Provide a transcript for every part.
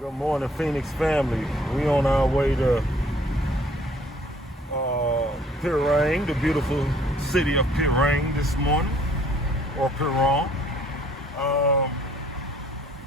Good morning, Pheonix Family. We on our way to Pirang, the beautiful city of Pirang this morning, or Pirang.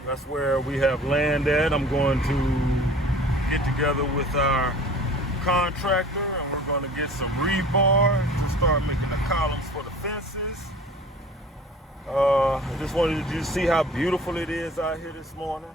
That's where we have land at. I'm going to get together with our contractor and we're going to get some rebar to start making the columns for the fences. I just wanted you to see how beautiful it is out here this morning.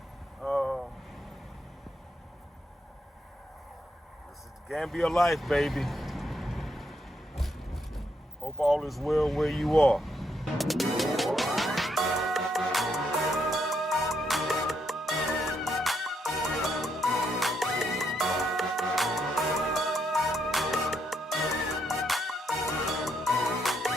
This is Gambia life, baby. Hope all is well where you are.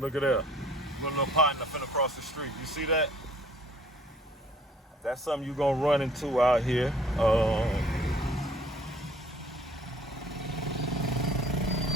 Look at that. My little partner finna cross the street. You see that? That's something you're gonna run into out here.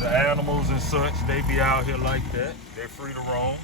The animals and such, they be out here like that. They're free to roam.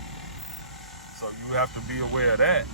So you have to be aware of that.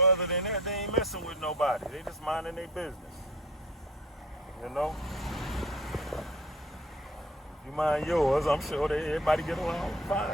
Other than that, they ain't messing with nobody. They just minding their business. You know? You mind yours, I'm sure everybody get along fine.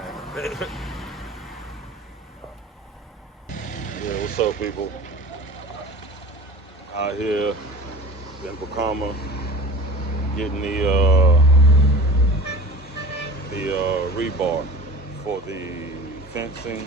Yeah, what's up, people? Out here in Bacama, getting the rebar for the fencing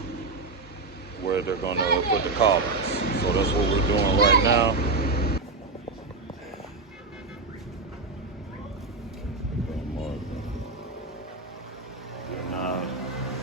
where they're gonna put the columns. So that's what we're doing right now.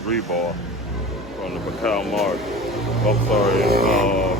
Rebar from the Bacama market. I'm sorry,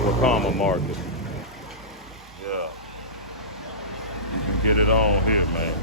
Bacama market. Yeah. You can get it on here, man.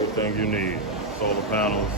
Everything you need. Solar panels,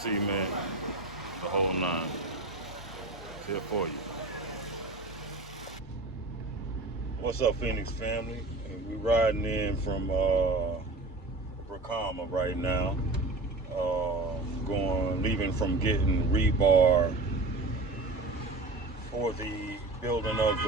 cement, the whole nine. It's here for you. What's up, Pheonix family? We're riding in from Bacama right now. Leaving from getting rebar for the building of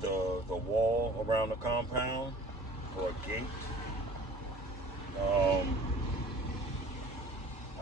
the wall around the compound, or a gate.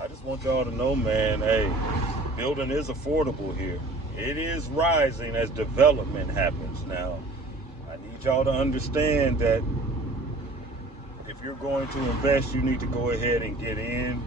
I just want y'all to know, man, hey, building is affordable here. It is rising as development happens now. I need y'all to understand that if you're going to invest, you need to go ahead and get in.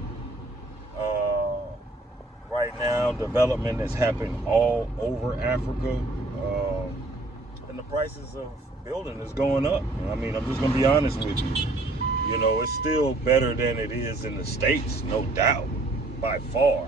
Right now, development is happening all over Africa, and the prices of building is going up. I mean, I'm just gonna be honest with you. You know, it's still better than it is in the States, no doubt, by far.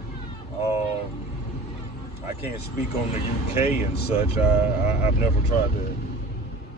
I can't speak on the UK and such. I've never tried to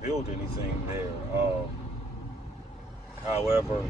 build anything there. However,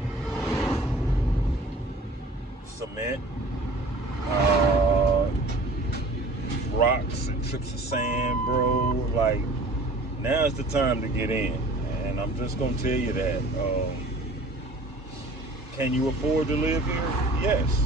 cement, rocks and trips of sand, bro, like, now's the time to get in. And I'm just gonna tell you that. Can you afford to live here? Yes.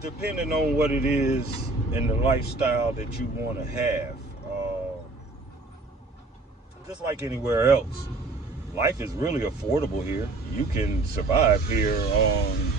Depending on what it is and the lifestyle that you want to have. Just like anywhere else, life is really affordable here. You can survive here on,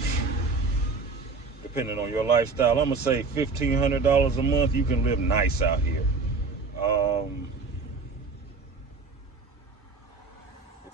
depending on your lifestyle, I'm gonna say $1,500 a month. You can live nice out here.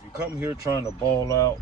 you come here trying to ball out,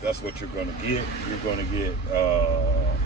that's what you're gonna get. You're gonna get a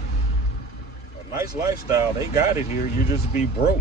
nice lifestyle. They got it here. You just be broke.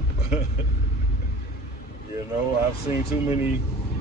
You know, I've seen too many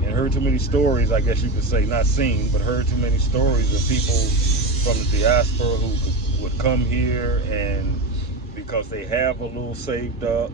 and heard too many stories, I guess you could say, not seen, but heard too many stories of people from the diaspora who would come here, and because they have a little saved up,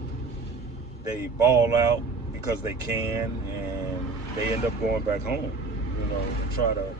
they ball out because they can, and they end up going back home, you know, and try to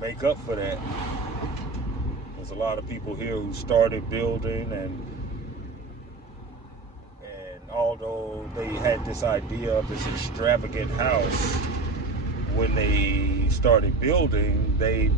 make up for that. There's a lot of people here who started building, and although they had this idea of this extravagant house when they started building, they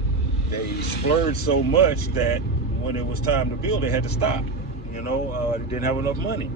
splurged so much that when it was time to build, they had to stop. You know, they didn't have enough money.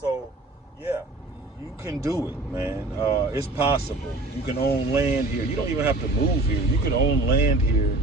So, yeah, you can do it, man. It's possible. You can own land here. You don't even have to move here. You can own land here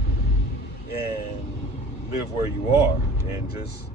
and live where you are and just,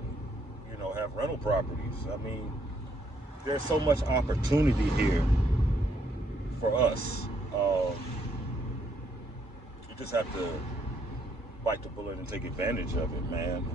you know, have rental properties. I mean, there's so much opportunity here for us. You just have to bite the bullet and take advantage of it, man.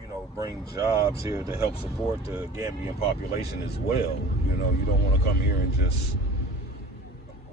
You know, bring jobs here to help support the Gambian population as well. You know, you don't want to come here and just,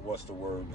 what's the word?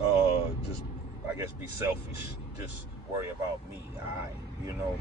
Just, I guess, be selfish. Just worry about me. You know.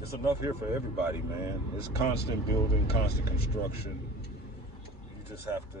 It's enough here for everybody, man. It's constant building, constant construction. You just have to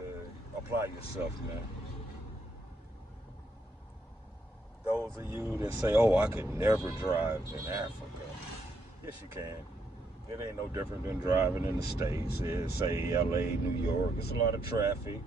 apply yourself, man. Those of you that say, oh, I could never drive in Africa. Yes, you can. It ain't no different than driving in the States. It's, say, LA, New York. It's a lot of traffic.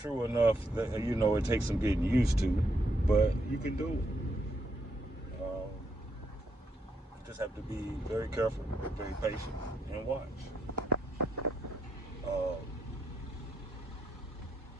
True enough, that, you know, it takes some getting used to, but you can do it. You just have to be very careful, very patient, and watch.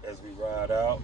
As we ride out,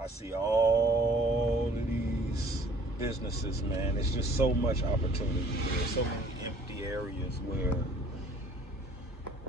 I see all of these businesses, man. It's just so much opportunity here. So many empty areas where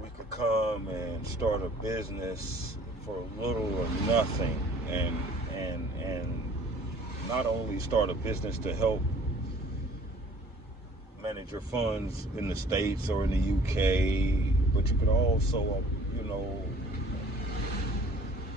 we could come and start a business for little or nothing, and not only start a business to help manage your funds in the States or in the UK, but you could also, you know,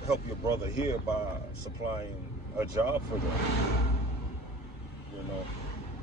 help your brother here by supplying a job for them. You know,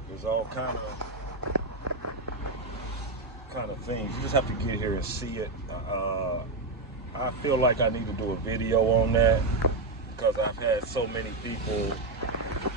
there's all kind of things. You just have to get here and see it. I feel like I need to do a video on that because I've had so many people,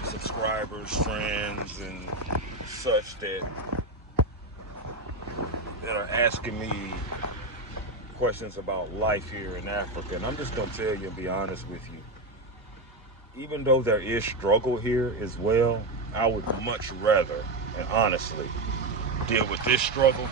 subscribers, friends, and such that are asking me questions about life here in Africa, and I'm just gonna tell you and be honest with you. Even though there is struggle here as well, I would much rather, and honestly, deal with this struggle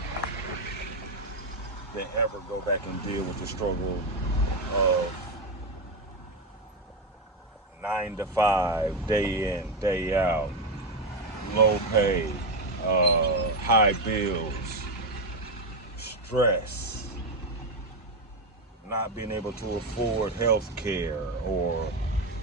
than ever go back and deal with the struggle of 9 to 5, day in, day out, low pay, high bills, stress, not being able to afford health care, or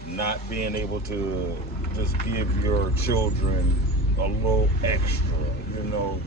not being able to just give your children a little extra, you know.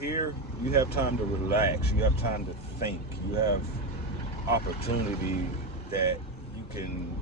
Here, you have time to relax, you have time to think, you have opportunity that you can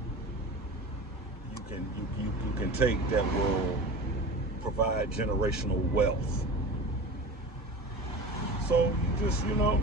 take that will provide generational wealth. So you just, you know,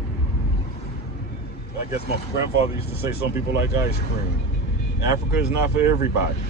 I guess my grandfather used to say some people like ice cream. Africa is not for everybody.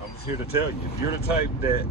I'm just here to tell you, if you're the type that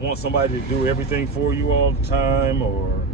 wants somebody to do everything for you all the time, or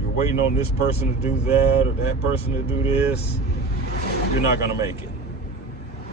you're waiting on this person to do that or that person to do this, you're not gonna make it.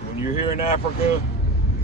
When you're here in Africa,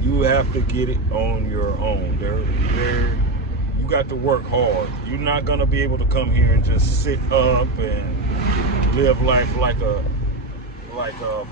you have to get it on your own. You got to work hard. You're not gonna be able to come here and just sit up and live life like a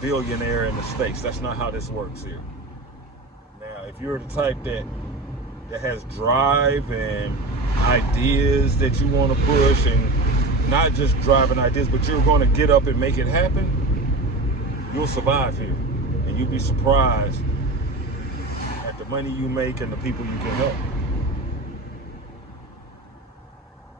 billionaire in the States. That's not how this works here. Now, if you're the type that that has drive and ideas that you want to push, and not just driving ideas, but you're going to get up and make it happen, you'll survive here. And you'll be surprised at the money you make and the people you can help.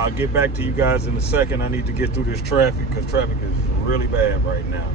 I'll get back to you guys in a second. I need to get through this traffic because traffic is really bad right now.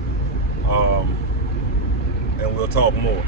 And we'll talk more.